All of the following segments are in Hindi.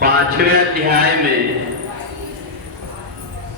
5वें अध्याय में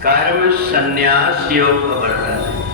कर्म संन्यास योग का वर्णन है।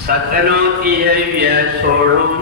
सकनोति यह सोढ़ुम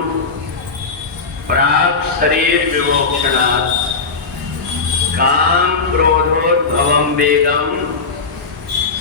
प्राप्त शरीर विमोक्षणात् काम क्रोधोद्भवम वेगम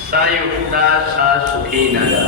सयुक्ता सा सुखी नगा।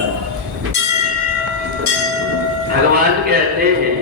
भगवान कहते हैं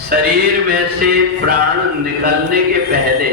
शरीर में से प्राण निकलने के पहले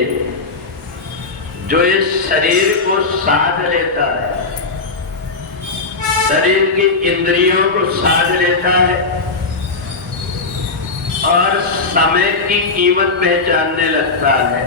जो इस शरीर को साध लेता है, शरीर की इंद्रियों को साध लेता है और समय की कीमत पहचानने लगता है,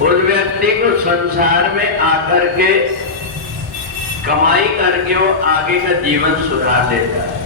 उस व्यक्ति को संसार में आकर के कमाई करके वो आगे का जीवन सुधार लेता है।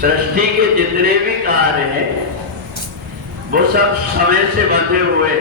सृष्टि के जितने भी कार्य हैं वो सब समय से बंधे हुए।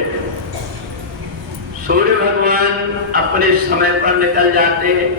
सूर्य भगवान अपने समय पर निकल जाते हैं,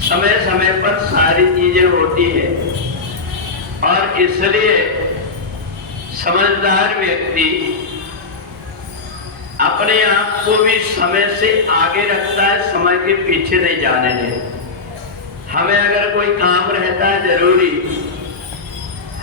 समय समय पर सारी चीजें होती है और इसलिए समझदार व्यक्ति अपने आप को भी समय से आगे रखता है, समय के पीछे नहीं जाने देता। हमें अगर कोई काम रहता है जरूरी,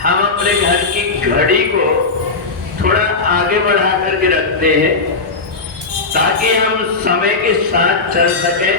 हम अपने घर की घड़ी को थोड़ा आगे बढ़ा करके रखते हैं ताकि हम समय के साथ चल सके।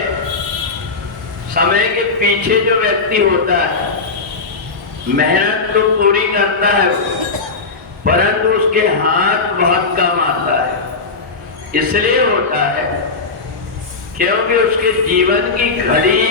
समय के पीछे जो व्यक्ति होता है मेहनत तो पूरी करता है परंतु उसके हाथ बहुत कम आता है। इसलिए होता है क्योंकि उसके जीवन की घड़ी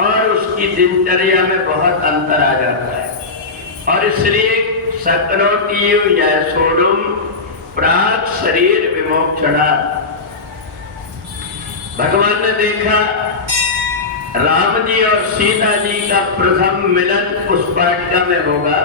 और उसकी दिनचर्या में बहुत अंतर आ जाता है। और इसलिए सकनोति यह सोढ़ुम प्राप्त शरीर विमोक्षणा। भगवान ने देखा राम जी और सीता जी का प्रथम मिलन पुष्पाटिका में होगा,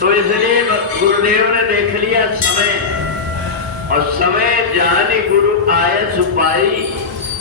तो इसलिए गुरुदेव ने देख लिया समय, और समय जाने गुरु आए सुपाई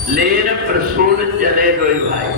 लेन प्रसून चले दो भाई।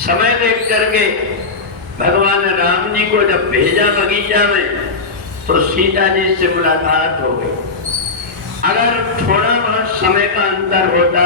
समय देख करके भगवान राम जी को जब भेजा बगीचा में तो सीता जी से मुलाकात हो गई। अगर थोड़ा बहुत समय का अंतर होता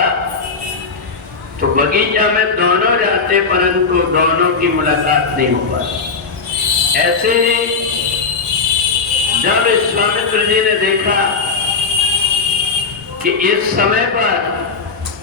तो बगीचा में दोनों जाते परंतु दोनों की मुलाकात नहीं हो पाती। ऐसे ही जब विश्वामित्र जी ने देखा कि इस समय पर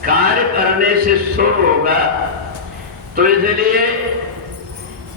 कार्य करने से शुभ होगा तो इसलिए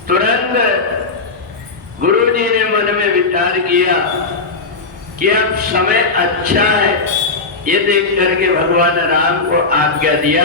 तुरंत गुरु जी ने मन में विचार किया कि अब समय अच्छा है। ये देख करके भगवान राम को आज्ञा दिया,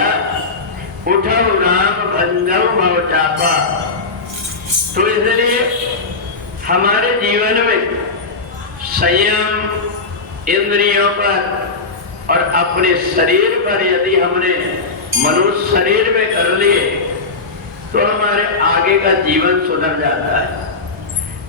उठो राम भंजो भव चापा। तो इसलिए हमारे जीवन में संयम इंद्रियों पर और अपने शरीर पर यदि हमने मनुष्य शरीर में कर लिए तो हमारे आगे का जीवन सुधर जाता है।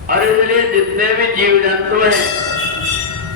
और इसलिए जितने भी जीव जंतु हैं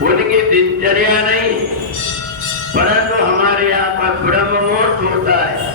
उनकी दिनचर्या नहीं परंतु हमारे यहाँ पर ब्रह्म मुहूर्त होता है,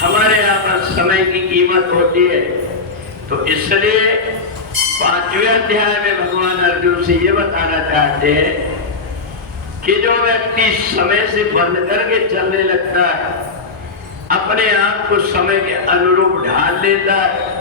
हमारे यहाँ पर समय की कीमत होती है। तो इसलिए 5वें अध्याय में भगवान अर्जुन से ये बताना चाहते हैं कि जो व्यक्ति समय से बंध करके चलने लगता है, अपने आप को समय के अनुरूप ढाल लेता है,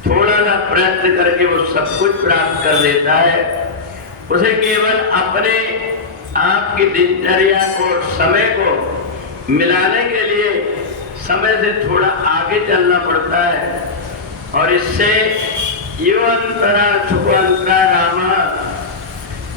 थोड़ा सा प्रयत्न करके वो सब कुछ प्राप्त कर लेता है। उसे केवल अपने आप की दिनचर्या को, समय को मिलाने के लिए समय से थोड़ा आगे चलना पड़ता है। और इससे युवंतरा सुखवंतरा रामा,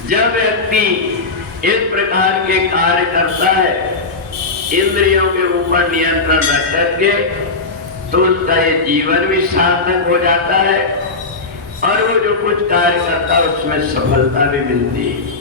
जब व्यक्ति इस प्रकार के कार्य करता है इंद्रियों के ऊपर नियंत्रण रख करके, तो उसका ये जीवन भी सार्थक हो जाता है और वो जो कुछ कार्य करता है उसमें सफलता भी मिलती है।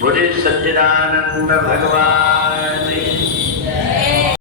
बोले सच्चिदानंद भगवान।